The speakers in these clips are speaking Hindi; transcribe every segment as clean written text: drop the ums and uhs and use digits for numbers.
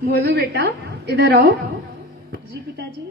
भोलू बेटा, इधर आओ। जी पिताजी।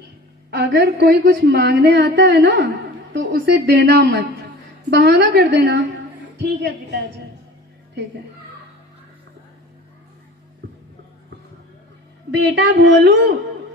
अगर कोई कुछ मांगने आता है ना तो उसे देना मत, बहाना कर देना। ठीक है पिताजी। ठीक है। बेटा भोलू,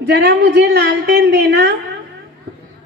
जरा मुझे लालटेन देना।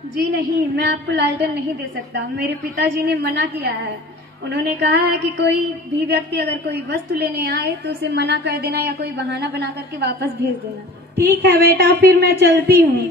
जी नहीं, मैं आपको लालटेन नहीं दे सकता। मेरे पिताजी ने मना किया है। उन्होंने कहा है कि कोई भी व्यक्ति अगर कोई वस्तु लेने आए तो उसे मना कर देना या कोई बहाना बना करके वापस भेज देना। ठीक है बेटा, फिर मैं चलती हूँ।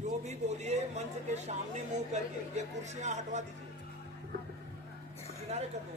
जो भी बोलिए मंच के सामने मुंह करके। ये कुर्सियां हटवा दीजिए, किनारे कर दो।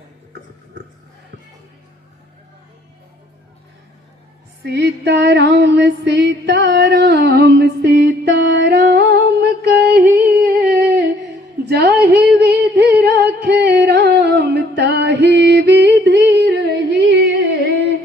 सीताराम सीताराम सीताराम कहिए, जाहि विधि रखे राम ताहि विधि रहिए।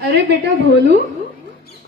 अरे बेटा भोलू,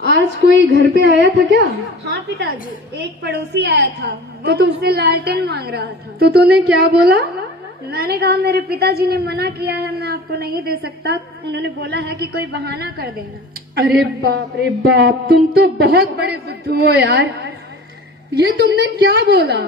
आज कोई घर पे आया था क्या? हाँ पिताजी, एक पड़ोसी आया था। वो तो मुझसे लालटेन मांग रहा था। तो तूने क्या बोला? मैंने कहा मेरे पिताजी ने मना किया है, मैं आपको नहीं दे सकता। उन्होंने बोला है कि कोई बहाना कर देना। अरे बाप रे बाप, तुम तो बहुत बड़े बुद्धू हो यार। ये तुमने क्या बोला?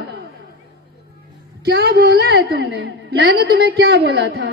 क्या बोला है तुमने? मैंने तुम्हें क्या बोला था?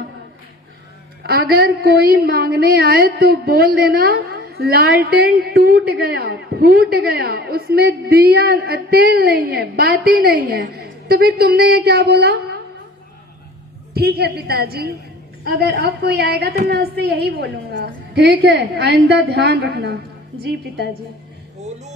अगर कोई मांगने आए तो बोल देना लालटेन टूट गया, फूट गया, उसमें दिया तेल नहीं है, बाती नहीं है। तो फिर तुमने ये क्या बोला? ठीक है पिताजी, अगर अब कोई आएगा तो मैं उससे यही बोलूंगा। ठीक है, आइंदा ध्यान रखना। जी पिताजी। भोलू,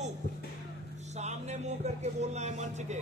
सामने मुंह करके बोलना है मंच के।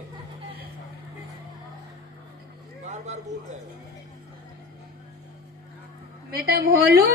बार बार बोल रहे हो। बेटा भोलू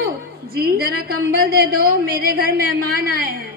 जी, जरा कंबल दे दो, मेरे घर मेहमान आए हैं।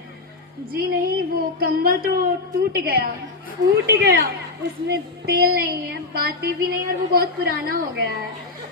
जी नहीं, वो कंबल तो टूट गया, फूट गया, उसमें तेल नहीं है, बाती भी नहीं, और वो बहुत पुराना हो गया है।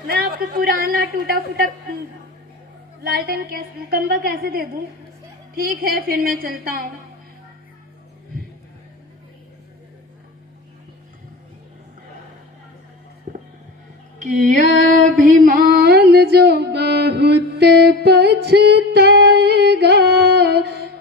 मैं आपको पुराना टूटा फूटा लालटेन कैसे, कंबल कैसे दे दूं? ठीक है, फिर मैं चलता हूँ। किया अभिमान जो बहुत पछताएगा,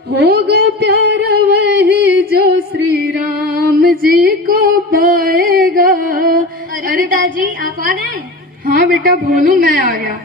होगा प्यार वही जो श्री राम जी को पाएगा। अरे पिताजी, आप आ गए? हाँ बेटा भोलू, मैं आ गया।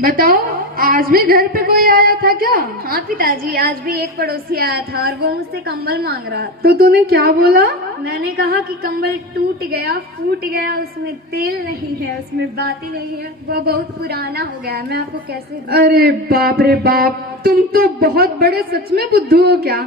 बताओ, आज भी घर पे कोई आया था क्या? हाँ पिताजी, आज भी एक पड़ोसी आया था और वो मुझसे कंबल मांग रहा था। तो तूने क्या बोला? मैंने कहा कि कंबल टूट गया, फूट गया, उसमें तेल नहीं है, उसमें बाती नहीं है, वो बहुत पुराना हो गया है, मैं आपको कैसे दूं? अरे बाप रे बाप, तुम तो बहुत बड़े सच में बुद्धू हो क्या?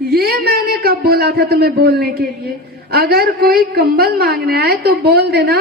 ये मैंने कब बोला था तुम्हें बोलने के लिए? अगर कोई कंबल मांगने आए तो बोल देना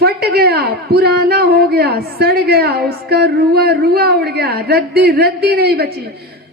फट गया, पुराना हो गया, सड़ गया, उसका रुआ रुआ उड़ गया, रद्दी रद्दी नहीं बची।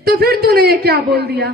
तो फिर तूने ये क्या बोल दिया?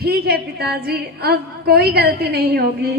ठीक है पिताजी, अब कोई गलती नहीं होगी।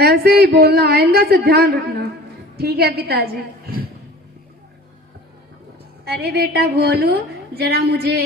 ऐसे ही बोलना, आइंदा से ध्यान रखना। ठीक है पिताजी। अरे बेटा भोलू, जरा मुझे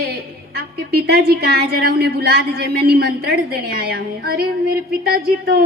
आपके पिताजी कहाँ है, जरा उन्हें बुला दीजिए, मैं निमंत्रण देने आया हूँ। अरे मेरे पिताजी तो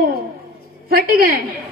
फट गए,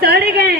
सड़ गए,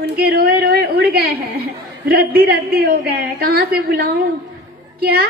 उनके रोए रोए उड़ गए हैं, रद्दी रद्दी हो गए हैं, कहाँ से बुलाऊं? क्या?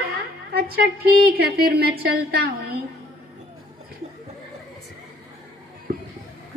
अच्छा ठीक है, फिर मैं चलता हूँ।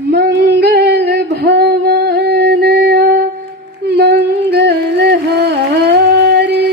मंगल भवन मंगल हारी,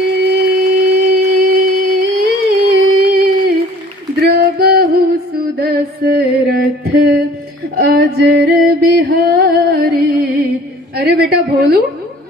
द्रबहु सुदशरथ अजर बिहारी। अरे बेटा भोलू,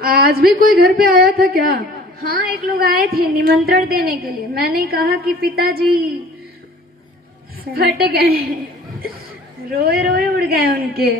आज भी कोई घर पे आया था क्या? हाँ, एक लोग आए थे निमंत्रण देने के लिए। मैंने कहा कि पिताजी फट गए, रोए रोए उड़ गए उनके,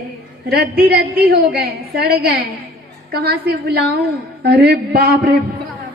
रद्दी रद्दी हो गए, सड़ गए, कहाँ से बुलाऊं? अरे बाप रे बाप,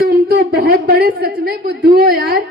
तुम तो बहुत बड़े सच में बुद्धू हो यार।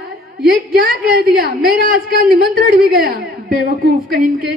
ये क्या कह दिया? मेरा आज का निमंत्रण भी गया, बेवकूफ कहीं के।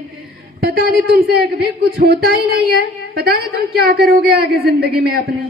पता नहीं तुमसे एक भी कुछ होता ही नहीं है। पता नहीं तुम क्या करोगे आगे जिंदगी में अपनी।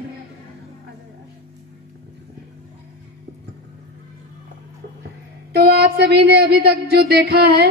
तो आप सभी ने अभी तक जो देखा है,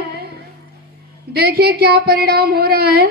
देखिए क्या परिणाम हो रहा है।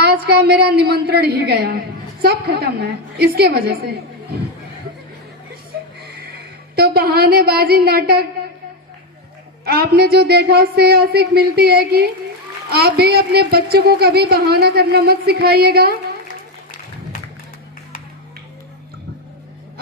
आज का मेरा निमंत्रण ही गया, सब खत्म है इसके वजह से। बहानेबाजी नाटक आपने जो देखा उससे यह सीख मिलती है कि आप भी अपने बच्चों को कभी बहाना करना मत सिखाइएगा।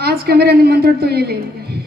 आज का मेरा निमंत्रण तो ये लेंगे,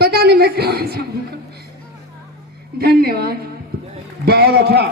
पता नहीं मैं कहाँ जाऊंगा। धन्यवाद। बहुत अच्छा।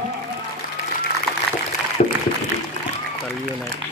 कल भी होना है।